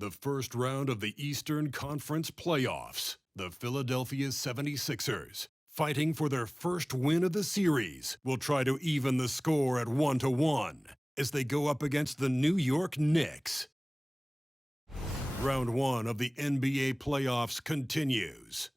The first round of the Eastern Conference playoffs. The Philadelphia 76ers, fighting for their first win of the series, will try to even the score at 1-1 as they go up against the New York Knicks. Round 1 of the NBA playoffs continues.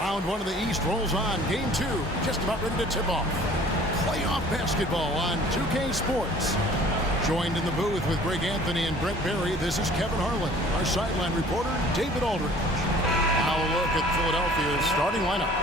Round 1 of the East rolls on. Game 2, just about ready to tip off. Playoff basketball on 2K Sports. Joined in the booth with Greg Anthony and Brent Barry, this is Kevin Harlan. Our sideline reporter, David Aldridge. Now a look at Philadelphia's starting lineup.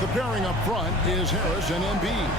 The pairing up front is Harris and Embiid.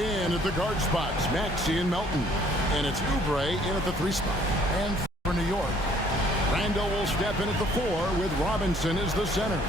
In at the guard spots, Maxey and Melton. And it's Oubre in at the 3 spot. And for New York, Randall will step in at the 4 with Robinson as the center.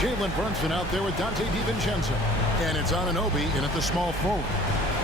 Jalen Brunson out there with Dante DiVincenzo. And it's Anunoby in at the small forward.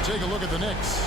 Take a look at the Knicks.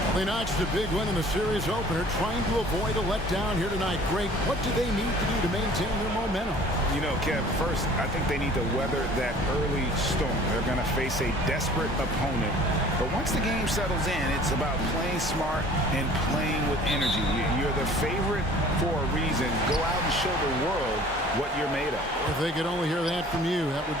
They notched a big win in the series opener, trying to avoid a letdown here tonight. Greg, what do they need to do to maintain their momentum? You know, Kev, first, I think they need to weather that early storm. They're going to face a desperate opponent. But once the game settles in, it's about playing smart and playing with energy. You're the favorite for a reason. Go out and show the world what you're made of. If they could only hear that from you, that would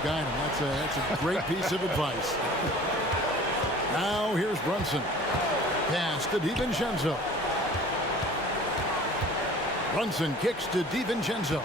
guide them. That's a great piece of advice. Now here's Brunson. Pass to DiVincenzo. Brunson kicks to DiVincenzo.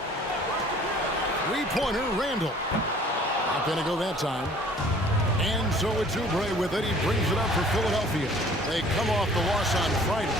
Three-pointer, Randall. Not going to go that time. And so it's Oubre with it. He brings it up for Philadelphia. They come off the loss on Friday.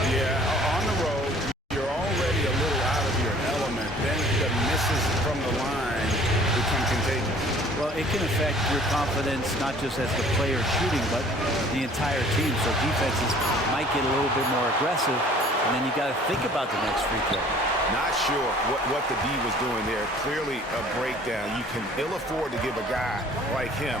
Yeah, on the road, you're already a little out of your element. Then the misses from the line become contagious. Well, it can affect your confidence, not just as the player shooting, but the entire team. So defenses might get a little bit more aggressive, and then you got to think about the next free throw. Not sure what the D was doing there. Clearly a breakdown. You can ill afford to give a guy like him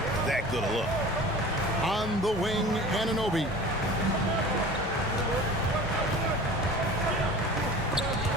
that good a look. On the wing, Anunoby.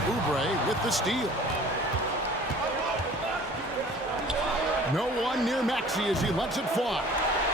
Oubre with the steal. No one near Maxey as he lets it fly.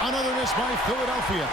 Another miss by Philadelphia.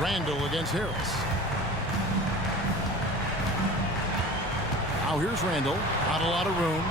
Randall against Harris. Now here's Randall. Not a lot of room.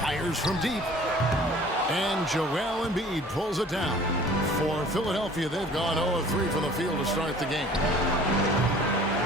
Fires from deep. And Joel Embiid pulls it down. For Philadelphia, they've gone 0 of 3 from the field to start the game.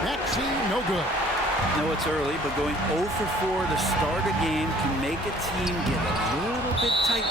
Maxey, no good. No, it's early, but going 0 for 4 to start a game can make a team get a little bit tight.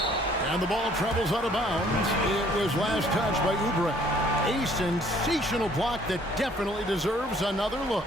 And the ball travels out of bounds. It was last touched by Oubre. A sensational block that definitely deserves another look.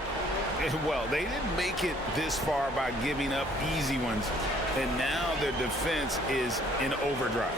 Well, they didn't make it this far by giving up easy ones, and now their defense is in overdrive.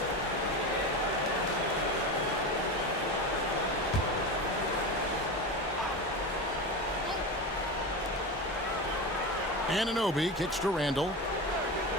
Anunoby kicks to Randall.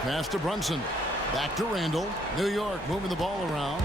Pass to Brunson. Back to Randall. New York moving the ball around.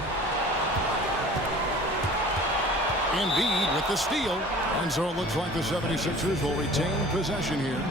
Embiid with the steal. And so it looks like the 76ers will retain possession here.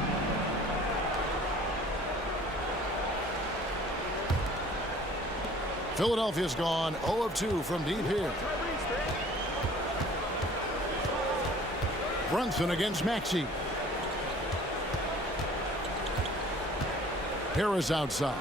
Philadelphia's gone 0 of 2 from deep here. Brunson against Maxey. Harris outside.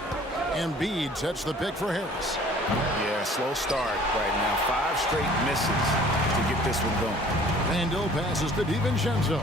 Embiid sets the pick for Harris. Yeah, slow start right now. 5 straight misses to get this one going. Randall passes to DiVincenzo.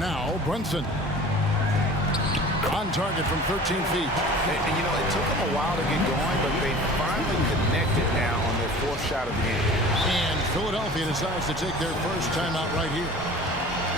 Now Brunson. On target from 13 feet. And you know, it took them a while to get going, but they finally connected now on their 4th shot of the game. And Philadelphia decides to take their first timeout right here.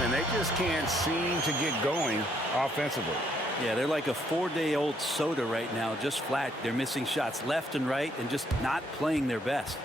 And they just can't seem to get going offensively. Yeah, they're like a 4-day-old soda right now, just flat. They're missing shots left and right and just not playing their best.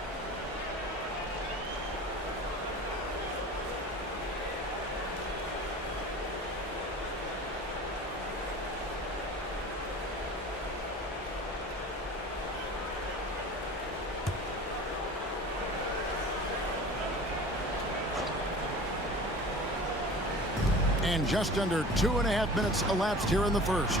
And just under 2.5 minutes elapsed here in the first.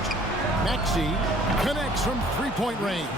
Maxey connects from three-point range.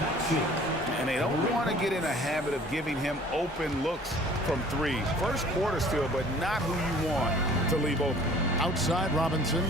And they don't want to get in a habit of giving him open looks from three. First quarter still, but not who you want to leave open. Outside Robinson.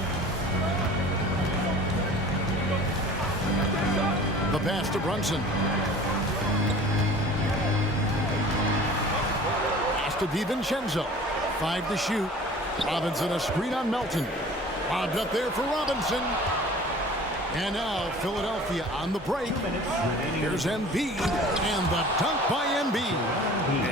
The pass to Brunson. Pass to DiVincenzo. 5 to shoot. Robinson a screen on Melton. Lobbed up there for Robinson. And now Philadelphia on the break. Here's Embiid. And the dunk by Embiid.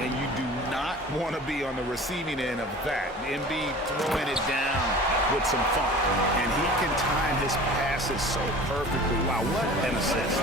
And you do not want to be on the receiving end of that. Embiid throwing it down with some funk. And he can time his passes so perfectly. Wow, what an assist.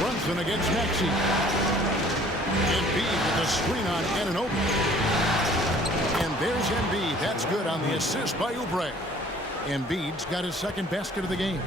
Brunson against Maxey. Embiid with a screen on Anunoby. And there's Embiid. That's good on the assist by Oubre. Embiid's got his second basket of the game.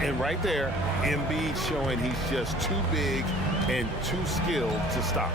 And right there, Embiid showing he's just too big and too skilled to stop.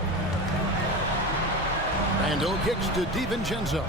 Randle kicks to DiVincenzo.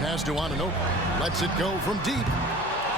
Pass to Anunoby. Lets it go from deep.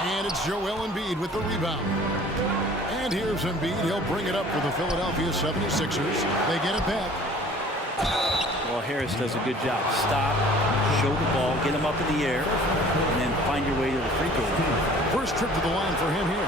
And it's Joel Embiid with the rebound. And here's Embiid. He'll bring it up for the Philadelphia 76ers. They get it back. Well, Harris does a good job. Stop, show the ball, get him up in the air, and then find your way to the free throw line. First trip to the line for him here.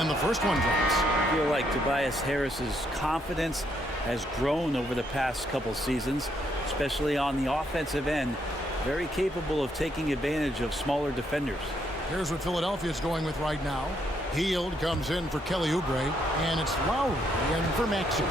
And the first one drops. I feel like Tobias Harris's confidence has grown over the past couple seasons, especially on the offensive end. Very capable of taking advantage of smaller defenders. Here's what Philadelphia's going with right now. Hield comes in for Kelly Oubre, and it's Lowry in for Maxey.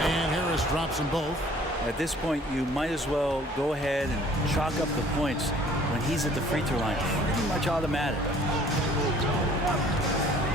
And Harris drops them both. At this point, you might as well go ahead and chalk up the points when he's at the free throw line. Pretty much automatic.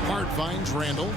Hart finds Randle.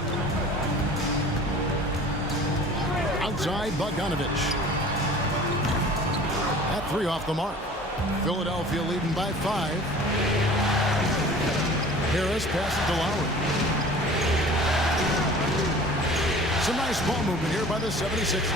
Outside Bogdanovich. That three off the mark. Philadelphia leading by 5. Harris passes to Lowry. Some nice ball movement here by the 76ers.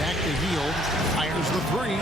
Back to Hield. Fires the three.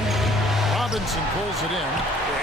Robinson pulls it in.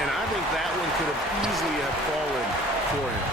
And I think that one could have easily have fallen for him.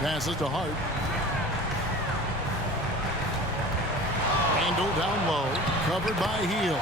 Passes to Hart. Randle down low. Covered by Hield.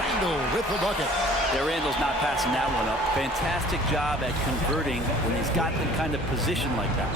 Randle with the bucket. Yeah, Randle's not passing that one up. Fantastic job at converting when he's got the kind of position like that.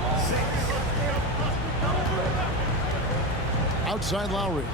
Outside Lowry.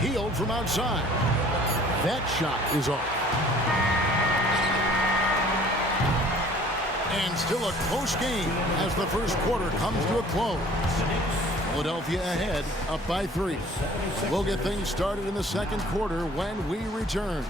Hield from outside. That shot is off. And still a close game as the first quarter comes to a close. Philadelphia ahead, up by 3. We'll get things started in the second quarter when we return.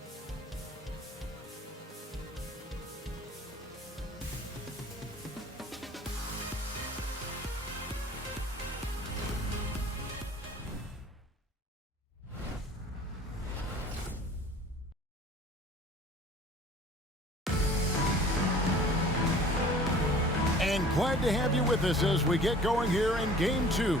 And glad to have you with us as we get going here in Game 2.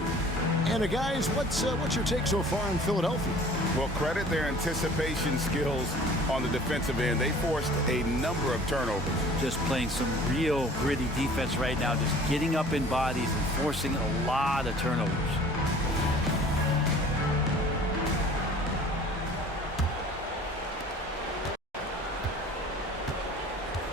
And guys, what's your take so far on Philadelphia? Well, credit their anticipation skills on the defensive end. They forced a number of turnovers. Just playing some real gritty defense right now, just getting up in bodies and forcing a lot of turnovers.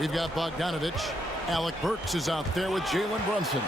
We've got Bogdanovich. Alec Burks is out there with Jalen Brunson.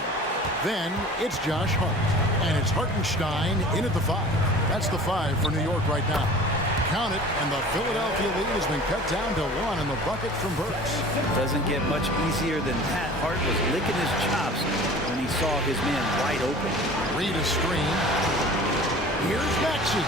Then it's Josh Hart. And it's Hartenstein in at the 5. That's the 5 for New York right now. Count it, and the Philadelphia lead has been cut down to 1 in the bucket from Burks. Doesn't get much easier than that. Hart was licking his chops when he saw his man wide open. Reed a screen. Here's Maxey.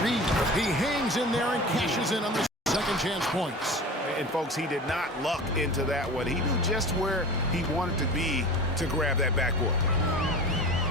Reed, he hangs in there and cashes in on the second chance points. And folks, he did not luck into that one. He knew just where he wanted to be to grab that backboard.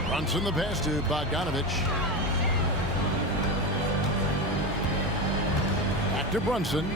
Brunson the pass to Bogdanovich. Back to Brunson.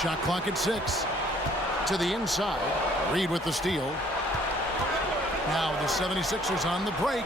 Shot clock at 6. To the inside. Reed with the steal. Now the 76ers on the break.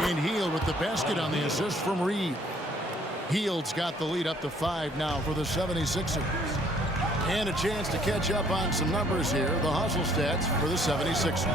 And Hield with the basket on the assist from Reed. Hield's got the lead up to 5 now for the 76ers. And a chance to catch up on some numbers here. The hustle stats for the 76ers.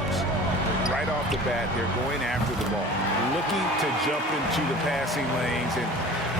Right off the bat, they're going after the ball, looking to jump into the passing lanes and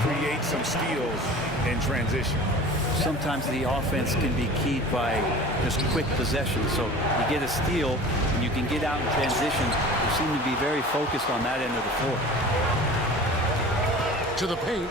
create some steals in transition. Sometimes the offense can be keyed by just quick possession. So you get a steal and you can get out in transition. You seem to be very focused on that end of the floor. To the paint,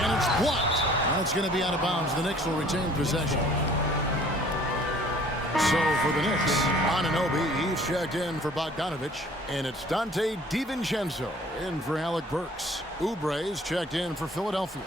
and it's blocked. That's going to be out of bounds. The Knicks will retain possession. So for the Knicks, Anunoby, he's checked in for Bogdanovich, and it's Dante DiVincenzo in for Alec Burks. Oubre's checked in for Philadelphia.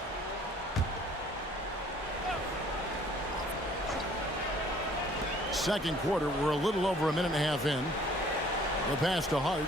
Second quarter, we're a little over a minute and a half in. The pass to Hart.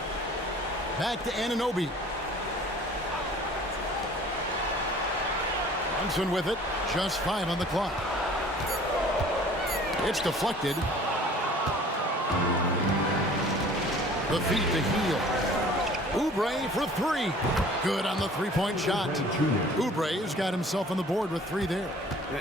Back to Anunoby. Brunson with it. Just 5 on the clock. It's deflected. The feed to Hield. Oubre for 3. Good on the three-point shot. Oubre's got himself on the board with 3 there.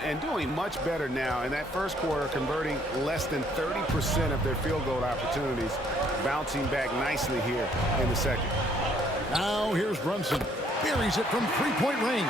And doing much better now in that first quarter, converting less than 30% of their field goal opportunities, bouncing back nicely here in the second. Now here's Brunson. Buries it from three-point range.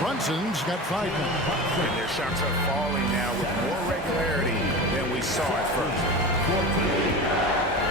Brunson's got 5 now. And their shots are falling now with more regularity than we saw at first.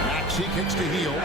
Maxey kicks to Hield.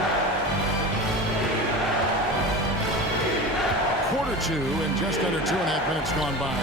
Quarter 2 and just under 2.5 minutes gone by.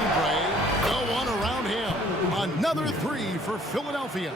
Oubre, no one around him. Another 3 for Philadelphia.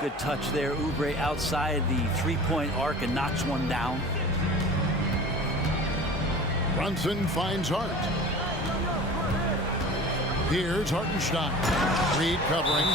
Good touch there. Oubre outside the three-point arc and knocks one down. Brunson finds Hart. Here's Hartenstein. Reed covering.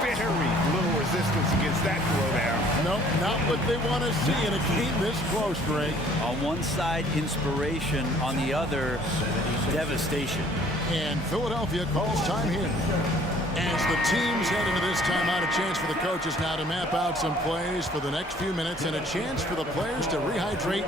Very little resistance against that throwdown. Nope, not what they want to see in a game this close, Greg. On one side, inspiration. On the other, devastation. And Philadelphia calls time here. As the teams head into this timeout, a chance for the coaches now to map out some plays for the next few minutes and a chance for the players to rehydrate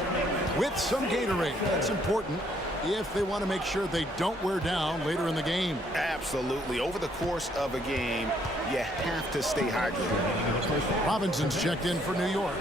with some Gatorade. That's important if they want to make sure they don't wear down later in the game. Absolutely. Over the course of a game, you have to stay hydrated. Robinson's checked in for New York.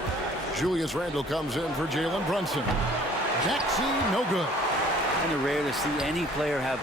Julius Randle comes in for Jalen Brunson. Maxey, no good. Kind of rare to see any player have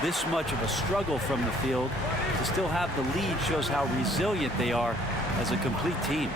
this much of a struggle from the field. To still have the lead shows how resilient they are as a complete team.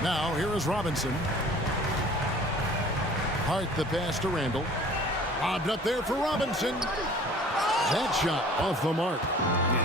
Now here is Robinson. Hart the pass to Randle. Lobbed up there for Robinson. That shot off the mark.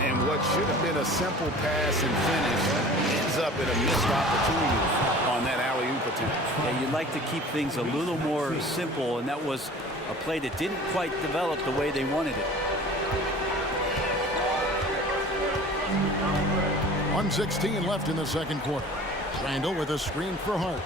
And what should have been a simple pass and finish ends up in a missed opportunity on that alley-oop attempt. Yeah, you'd like to keep things a little more simple, and that was a play that didn't quite develop the way they wanted it. 1:16 left in the second quarter. Randle with a screen for Hart.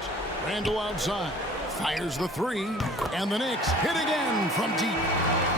Randle outside. Fires the 3. And the Knicks hit again from deep.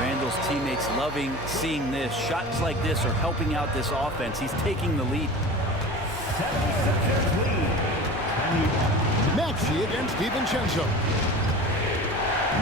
Randle's teammates loving seeing this. Shots like this are helping out this offense. He's taking the lead. Maxey against DiVincenzo.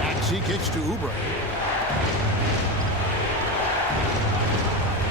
Maxey kicks to Oubre.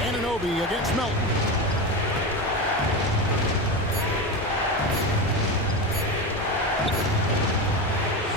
Anunoby against Melton.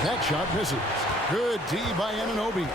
That shot misses. Good D by Anunoby.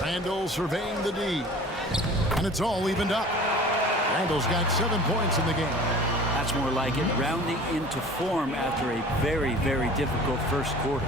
Randle surveying the D. And it's all evened up. Randall's got 7 points in the game. That's more like it, rounding into form after a very, very difficult first quarter.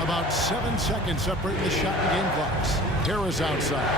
About 7 seconds separating the shot and game clocks. Harris outside.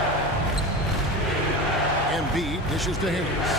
Embiid dishes to Harris.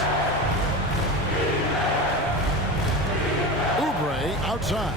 Oubre outside.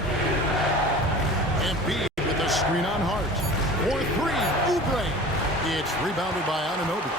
Embiid with a screen on Hart. For 3, Oubre. It's rebounded by Anunoby.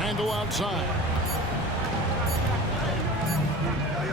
Randall outside.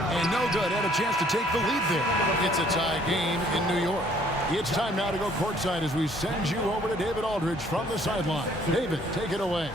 And no good. Had a chance to take the lead there. It's a tie game in New York. It's time now to go courtside as we send you over to David Aldridge from the sideline. David, take it away.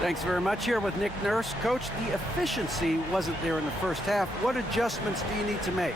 Thanks very much. Here with Nick Nurse. Coach, the efficiency wasn't there in the first half. What adjustments do you need to make?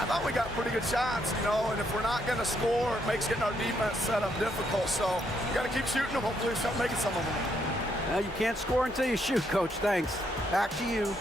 I thought we got pretty good shots, and if we're not going to score, it makes getting our defense set up difficult. So you got to keep shooting them. Hopefully start making some of them. Well, you can't score until you shoot, Coach. Thanks. Back to you.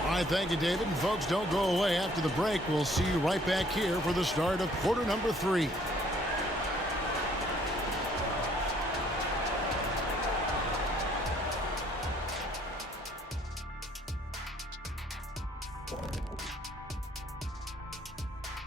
All right, thank you, David. And folks, don't go away after the break. We'll see you right back here for the start of quarter number 3.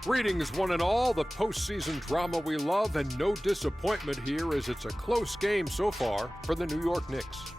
Greetings, one and all. The postseason drama we love, and no disappointment here as it's a close game so far for the New York Knicks.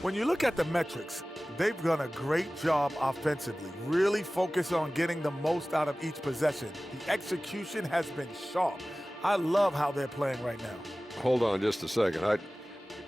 When you look at the metrics, they've done a great job offensively, really focus on getting the most out of each possession. The execution has been sharp. I love how they're playing right now. Hold on just a second.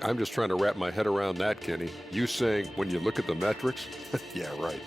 I'm just trying to wrap my head around that, Kenny. You saying when you look at the metrics? Yeah, right.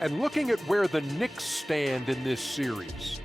And looking at where the Knicks stand in this series.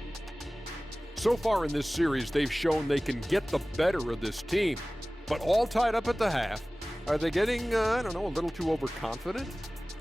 So far in this series, they've shown they can get the better of this team, but all tied up at the half. Are they getting, I don't know, a little too overconfident?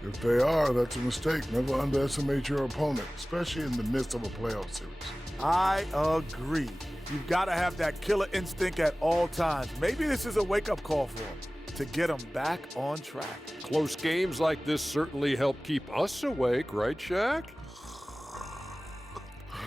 If they are, that's a mistake. Never underestimate your opponent, especially in the midst of a playoff series. I agree. You've got to have that killer instinct at all times. Maybe this is a wake-up call for them to get them back on track. Close games like this certainly help keep us awake, right, Shaq?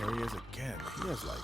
There he is again. He has like,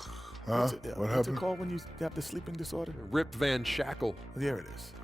What what's happened? it called when you have the sleeping disorder? Rip Van Shackle. There it is.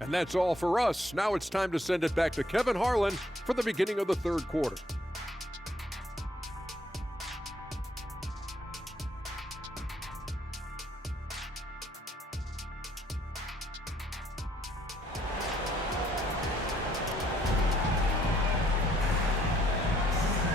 And that's all for us. Now it's time to send it back to Kevin Harlan for the beginning of the third quarter.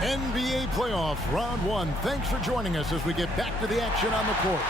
NBA playoff round 1. Thanks for joining us as we get back to the action on the court.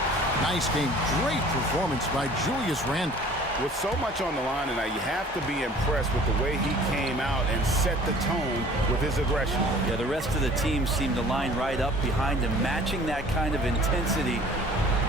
Nice game. Great performance by Julius Randle. With so much on the line tonight, you have to be impressed with the way he came out and set the tone with his aggression. Yeah, the rest of the team seemed to line right up behind him, matching that kind of intensity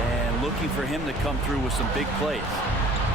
and looking for him to come through with some big plays.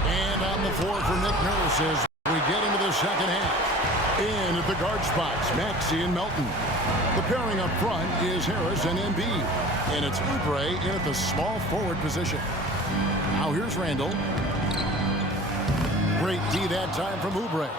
And on the floor for Nick Nurse as we get into the second half. In at the guard spots, Maxey and Melton. The pairing up front is Harris and Embiid. And it's Oubre in at the small forward position. Now here's Randall. Great D that time from Oubre.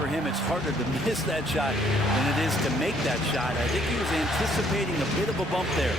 For him, it's harder to miss that shot than it is to make that shot. I think he was anticipating a bit of a bump there.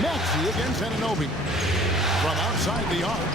Maxey against Anunoby. From outside the arc.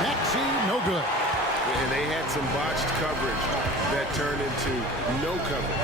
Maxey, no good. And they had some botched coverage that turned into no cover.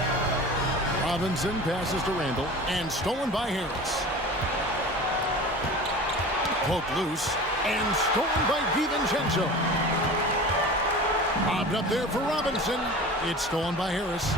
Robinson passes to Randall and stolen by Harris. Poked loose and stolen by DiVincenzo. Bobbed up there for Robinson. It's stolen by Harris.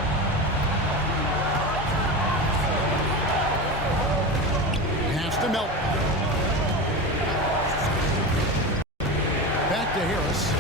Pass to Melton. Back to Harris.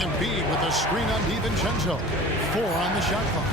Embiid with a screen on DiVincenzo. 4 on the shot clock.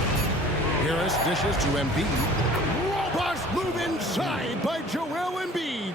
Harris dishes to Embiid. Robust move inside by Joel Embiid.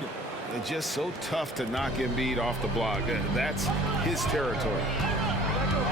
It's just so tough to knock Embiid off the block. That's his territory.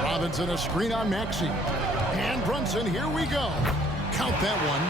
Robinson a screen on Maxey. And Brunson, here we go. Count that one.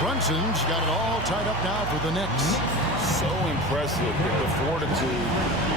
Brunson's got it all tied up now for the Knicks. So impressive, the fortitude,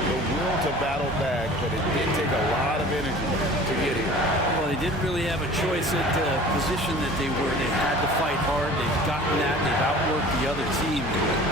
the will to battle back, but it did take a lot of energy to get here. Well, they didn't really have a choice at the position that they were. They had to fight hard. They've gotten that. They've outworked the other team.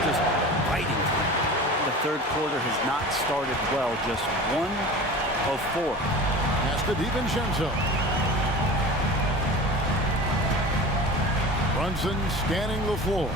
Just fighting. The third quarter has not started well. Just 1 of 4. Pass to DiVincenzo. Brunson scanning the floor.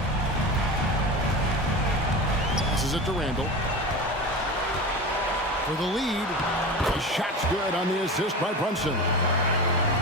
Passes it to Randall. For the lead. The shot's good on the assist by Brunson.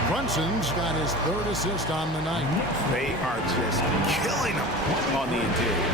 Brunson's got his 3rd assist on the night. They are just killing them on the interior.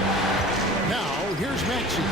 Now, here's Maxey.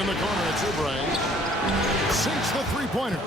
In the corner, it's Oubre. Sinks the three-pointer.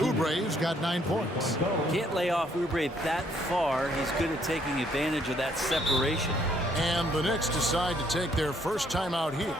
Oubre's got 9 points. Can't lay off Oubre that far. He's good at taking advantage of that separation. And the Knicks decide to take their first time out here.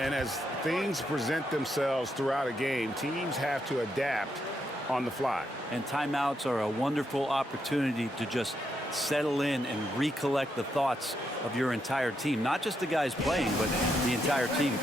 And as things present themselves throughout a game, teams have to adapt on the fly. And timeouts are a wonderful opportunity to just settle in and recollect the thoughts of your entire team. Not just the guys playing, but the entire team.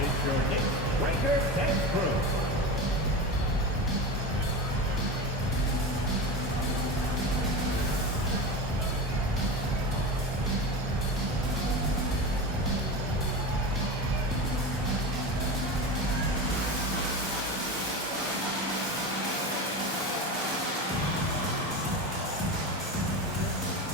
It's your Knicks Breaker Bench Crew.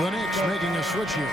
The Knicks making a switch here.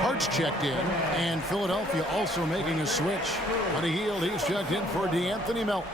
Hart's checked in, and Philadelphia also making a switch. On a heel, he's checked in for D'Anthony Melton.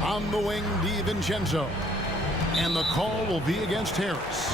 On the wing, DiVincenzo. And the call will be against Harris.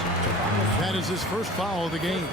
That is his first foul of the game.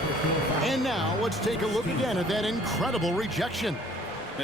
And now let's take a look again at that incredible rejection.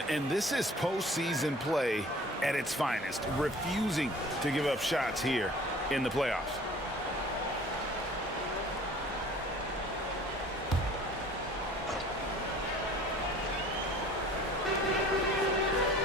And this is postseason play at its finest, refusing to give up shots here in the playoffs.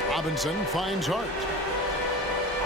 Robinson finds Hart.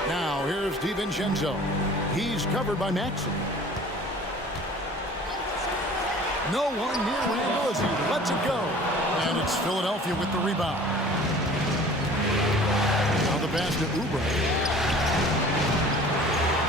Now here's DiVincenzo. He's covered by Maxey. No one near Randall as he lets it go. And it's Philadelphia with the rebound. Now the pass to Oubre.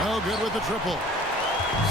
Oh, good with the triple.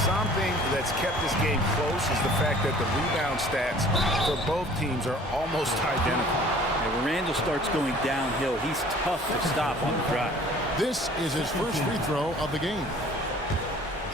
Something that's kept this game close is the fact that the rebound stats for both teams are almost identical. When Randall starts going downhill, he's tough to stop on the drive. This is his first free throw of the game.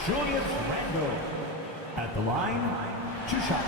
Julius Randle at the line, 2 shots.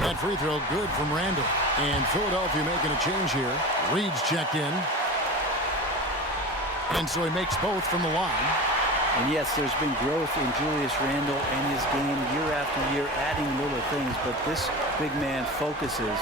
That free throw good from Randall. And Philadelphia making a change here. Reed's checked in. And so he makes both from the line. And yes, there's been growth in Julius Randle and his game year after year, adding little things, but this big man focuses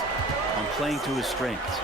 on playing to his strengths.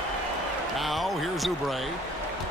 Now here's Oubre.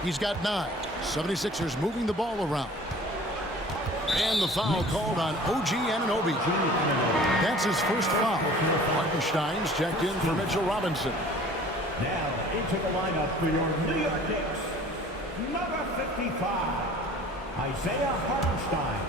He's got 9. 76ers moving the ball around. And the foul called on OG Anunoby. That's his first foul. Hartenstein's checked in for Mitchell Robinson. Now into the lineup for your New York Knicks, number 55, Isaiah Hartenstein.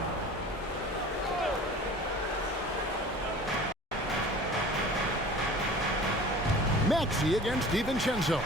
Maxey against DiVincenzo.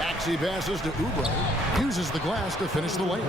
Maxey passes to Oubre. Uses the glass to finish the layup.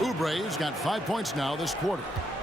Oubre's got 5 points now this quarter.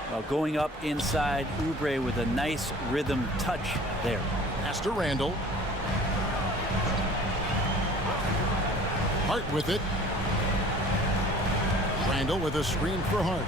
Well, going up inside, Oubre with a nice rhythm touch there. Pass to Randall. Hart with it. Randall with a screen for Hart.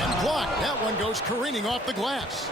And blocked. That one goes careening off the glass.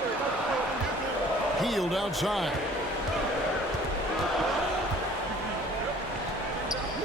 Healed outside.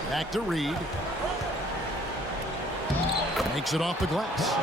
Back to Reed. Makes it off the glass.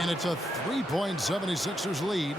And it's a 3-point 76ers lead.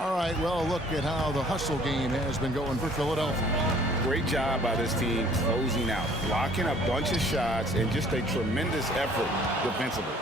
All right, well, look at how the hustle game has been going for Philadelphia. Great job by this team closing out, blocking a bunch of shots, and just a tremendous effort defensively.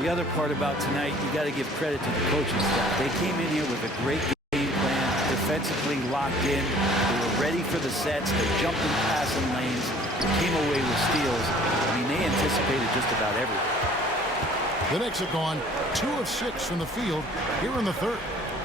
The other part about tonight, you got to give credit to the coaching staff. They came in here with a great game plan, defensively locked in. They were ready for the sets. They're jumping passing lanes. They came away with steals. I mean, they anticipated just about everything. The Knicks have gone 2 of 6 from the field here in the third.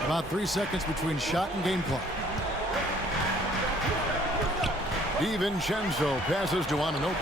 About 3 seconds between shot and game clock. DiVincenzo passes to Anunoby.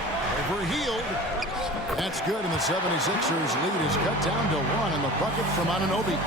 Overhealed. That's good, and the 76ers lead is cut down to 1 in the bucket from Anunoby.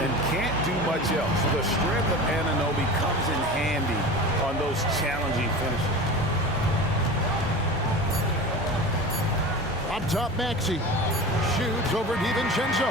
And can't do much else. The strength of Anunoby comes in handy on those challenging finishes. Up top, Maxey shoots over DiVincenzo.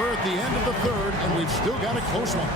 We're at the end of the third, and we've still got a close one.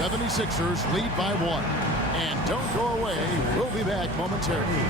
76ers lead by 1. And don't go away. We'll be back momentarily.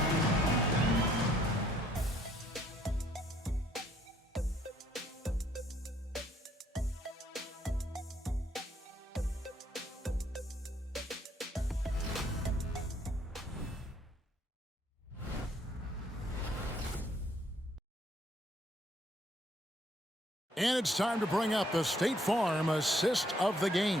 And it's time to bring up the State Farm assist of the game.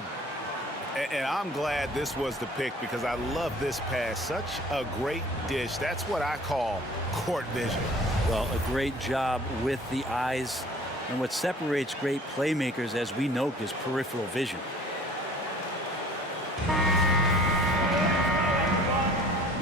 And I'm glad this was the pick because I love this pass. Such a great dish. That's what I call court vision. Well, a great job with the eyes. And what separates great playmakers, as we know, is peripheral vision.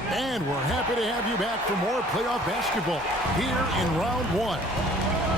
And we're happy to have you back for more playoff basketball here in round 1.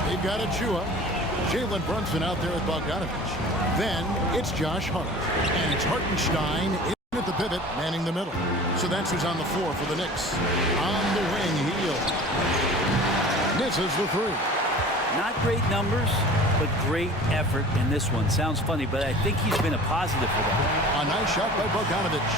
They've got Achua. Jalen Brunson out there with Bogdanovich. Then it's Josh Hart. And it's Hartenstein in at the pivot, manning the middle. So that's who's on the floor for the Knicks. On the wing, Hield. Misses the 3. Not great numbers, but great effort in this one. Sounds funny, but I think he's been a positive for them. A nice shot by Bogdanovich.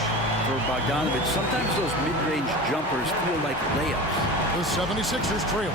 For Bogdanovich, sometimes those mid-range jumpers feel like layups. The 76ers trail.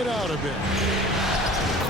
Out a bit.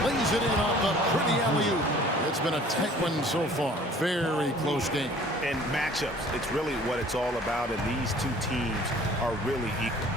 Plays it in off the pretty alley-oop. It's been a tight one so far. Very close game. And matchups, it's really what it's all about, and these two teams are really equal.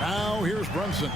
Now here's Brunson.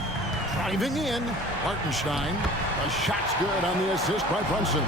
Driving in. Hartenstein. The shot's good on the assist by Brunson.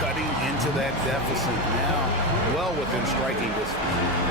Cutting into that deficit now. Well within striking distance.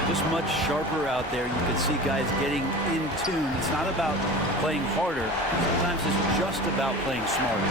Just much sharper out there. You can see guys getting in tune. It's not about playing harder. Sometimes it's just about playing smarter.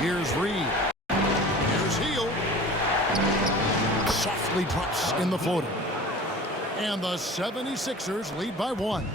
Here's Reed. Here's Hield. Softly drops in the floater. And the 76ers lead by 1.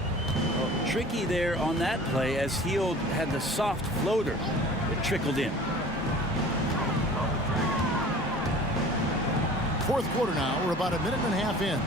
Well, tricky there on that play as Hield had the soft floater that trickled in. Fourth quarter now. We're about a minute and a half in.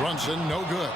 Brunson, no good.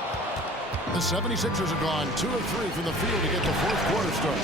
The 76ers have gone 2 of 3 from the field to get the fourth quarter started.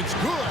It's good.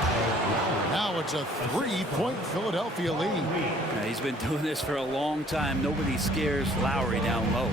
Now it's a 3-point Philadelphia lead. Yeah, he's been doing this for a long time. Nobody scares Lowry down low.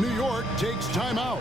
New York takes timeout.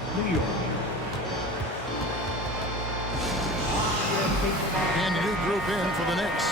And a new group in for the Knicks.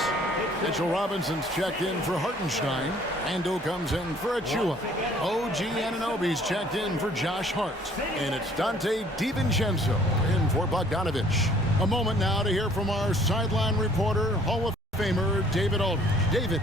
Mitchell Robinson's checked in for Hartenstein. Randall comes in for Achua. OG Anunoby's checked in for Josh Hart. And it's Dante DiVincenzo in for Bogdanovich. A moment now to hear from our sideline reporter, Hall of Famer David Aldridge. David.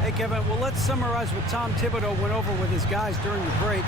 Hey, Kevin, well, let's summarize what Tom Thibodeau went over with his guys during the break.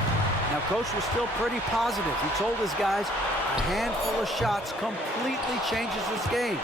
Now, Coach was still pretty positive. He told his guys a handful of shots completely changes this game.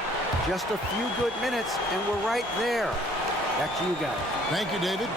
Just a few good minutes, and we're right there. Back to you guys. Thank you, David.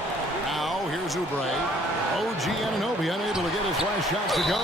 Now, here's Oubre. OG Anunoby unable to get his last shot to go.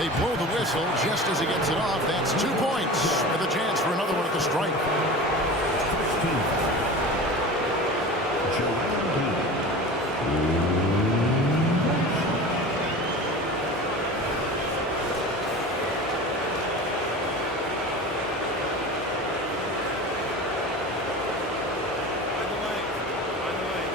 They blow the whistle just as he gets it off. That's 2 points with a chance for another one at the stripe.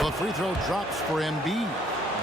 The free throw drops for Embiid.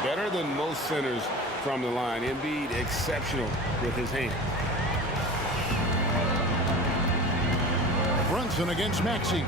Better than most centers from the line. Embiid exceptional with his hand. Brunson against Maxey.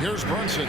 Here's Brunson.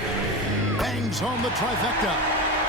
Bangs home the trifecta.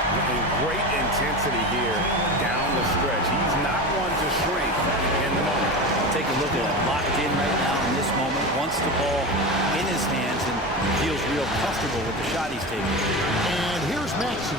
And great intensity here down the stretch. He's not one to shrink in the moment. Take a look at it. Locked in right now in this moment. Wants the ball in his hands and feels real comfortable with the shot he's taking. And here's Maxey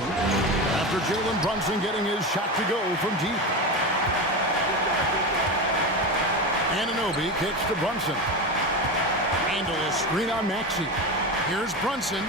after Jalen Brunson getting his shot to go from deep. Anunoby kicks to Brunson. Handle a screen on Maxey. Here's Brunson.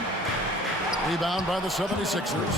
Rebound by the 76ers.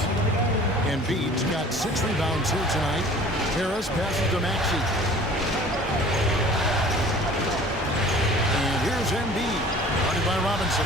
Embiid's got 6 rebounds here tonight. Harris passes to Maxey. And here's Embiid. Guarded by Robinson.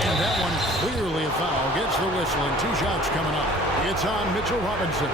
And that one clearly a foul. Gets the whistle and 2 shots coming up. It's on Mitchell Robinson.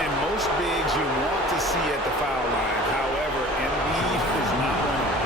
And most bigs you want to see at the foul line. However, Embiid is not one of them.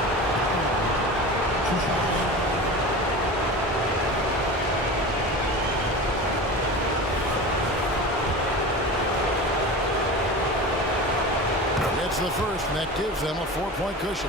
It's the first, and that gives them a 4-point cushion.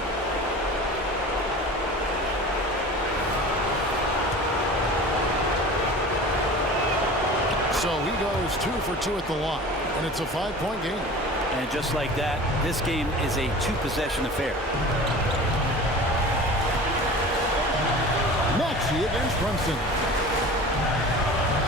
So he goes 2 for 2 at the line, and it's a 5-point game. And just like that, this game is a 2-possession affair. Maxey against Brunson.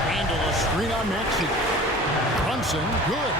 Handle a screen on Maxey. Brunson, good.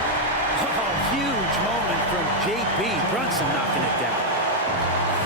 Oh, huge moment from JB. Brunson knocking it down.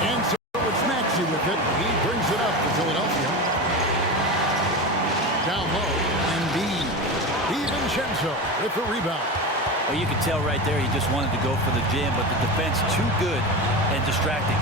And so it's Maxey with it. He brings it up to Philadelphia. Down low, Embiid. DiVincenzo with the rebound. Well, you can tell right there he just wanted to go for the jam, but the defense too good and distracting.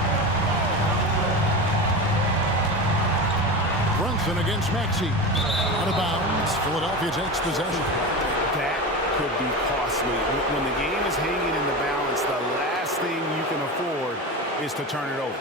Brunson against Maxey. Out of bounds. Philadelphia takes possession. That could be costly. When the game is hanging in the balance, the last thing you can afford is to turn it over.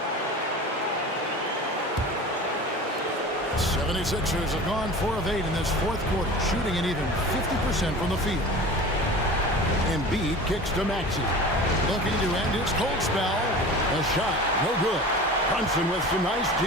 76ers have gone 4 of 8 in this 4th quarter, shooting an even 50% from the field. Embiid kicks to Maxey. Looking to end his cold spell. A shot, no good. Brunson with some nice D.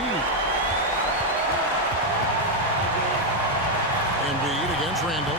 Embiid against Randall.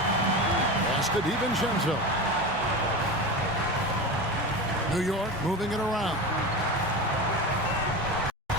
Pass to DiVincenzo. New York moving it around.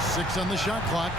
6 on the shot clock.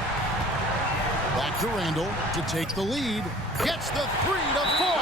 Back to Randall to take the lead. Gets the 3 to fall.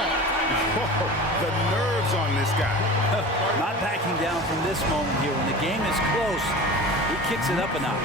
Whoa, the nerves on this guy. Not backing down from this moment here. When the game is close, he kicks it up a notch.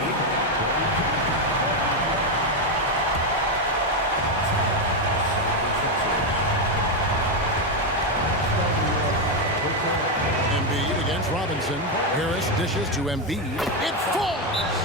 Embiid against Robinson. Harris dishes to Embiid. It falls!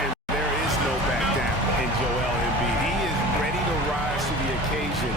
And there is no back down in Joel Embiid. He is ready to rise to the occasion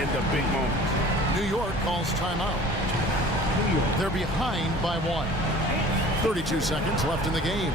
in the big moments. New York calls timeout. They're behind by 1. 32 seconds left in the game.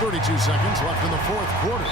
.32 seconds left in the 4th quarter.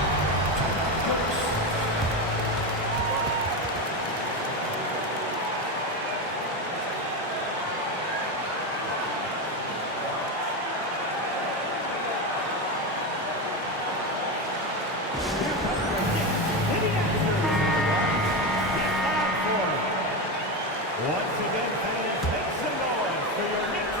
Once again, fans, make some noise for your Knicks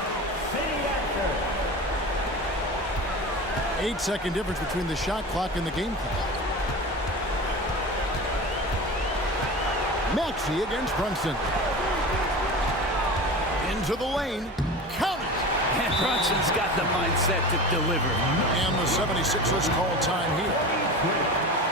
City Actor. 8-second difference between the shot clock and the game clock. Maxey against Brunson. Into the lane. Count it! And Brunson's got the mindset to deliver. And the 76ers call time here.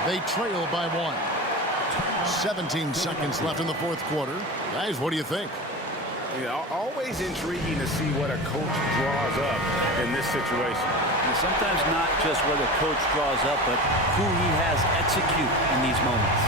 They trail by 1. 17 seconds left in the fourth quarter. Guys, what do you think? Yeah, always intriguing to see what a coach draws up in this situation. And sometimes not just what a coach draws up, but who he has execute in these moments.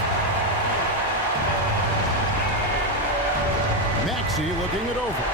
Maxey looking it over.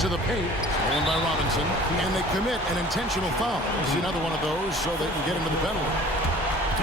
To the paint, stolen by Robinson, and they commit an intentional foul. See another one of those so they can get into the penalty.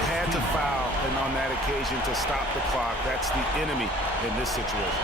Had to foul, and on that occasion to stop the clock. That's the enemy in this situation.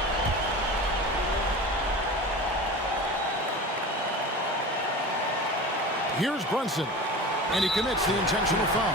Here's Brunson, and he commits the intentional foul.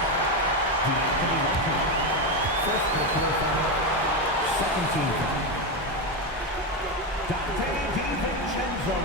First personal foul, second team foul. Dante DiVincenzo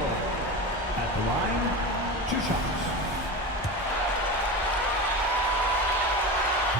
at the line, 2 shots.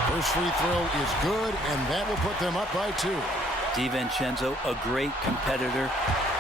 First free throw is good, and that will put them up by 2. DiVincenzo, a great competitor.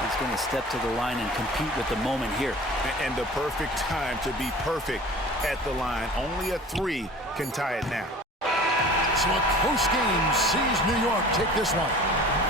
He's going to step to the line and compete with the moment here. And the perfect time to be perfect at the line. Only a 3 can tie it now. So a close game sees New York take this one.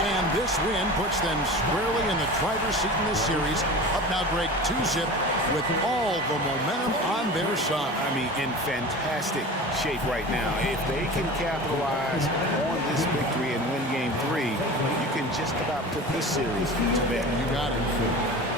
And this win puts them squarely in the driver's seat in this series. Up now, Greg, 2-zip with all the momentum on their side. I mean, in fantastic shape right now. If they can capitalize on this victory and win game 3, you can just about put this series to bed. You got it.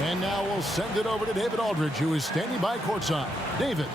And now we'll send it over to David Aldridge, who is standing by courtside. David.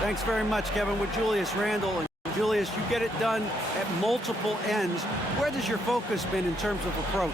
Thanks very much, Kevin. With Julius Randle. And Julius, you get it done at multiple ends. Where has your focus been in terms of approach?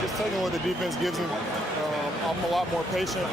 Just taking what the defense gives me. I'm a lot more patient,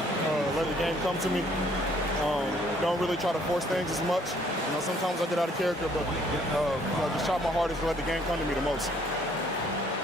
let the game come to me. Don't really try to force things as much. You know, sometimes I get out of character, but just try my hardest to let the game come to me the most.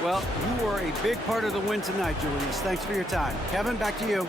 Well, you were a big part of the win tonight, Julius. Thanks for your time. Kevin, back to you.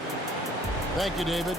Thank you, David.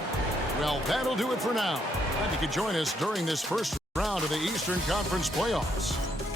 Well, that'll do it for now. Glad you could join us during this first round of the Eastern Conference playoffs.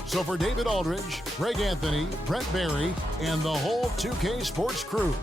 So for David Aldridge, Greg Anthony, Brent Barry, and the whole 2K Sports crew,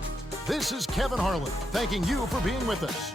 this is Kevin Harlan thanking you for being with us.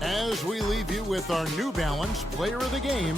As we leave you with our New Balance Player of the Game,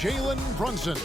Jalen Brunson.